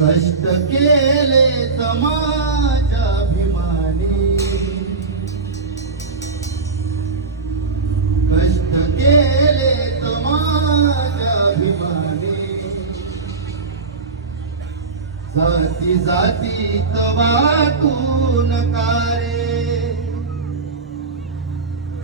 कष्ट केले माझ्या अभिमानी, कष्ट केले माझ्या अभिमानी, जाती जाती वाटून कारे,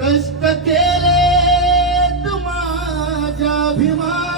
कष्ट केले माझ्या अभिमानी,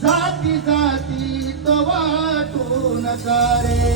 जाती जाती वाटून कारे,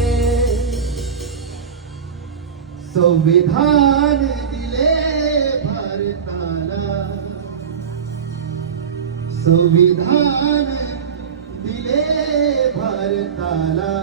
संविधान दिले भारताला, संविधान दिले भारताला,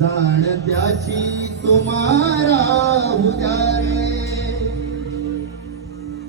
जाण त्याची तुम्हारा उजारे,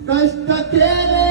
कष्ट केले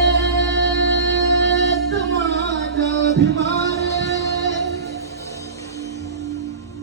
माझ्या अभिमाने,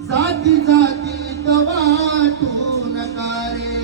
जाती जाती वाटून कारे,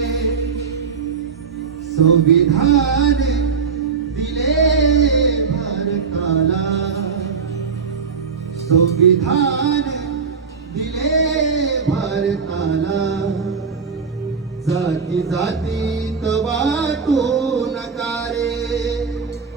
संविधान दिले भारताला, संविधान दिले भारताला, जाती जाती वाटून कारे.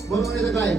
म्हणून काय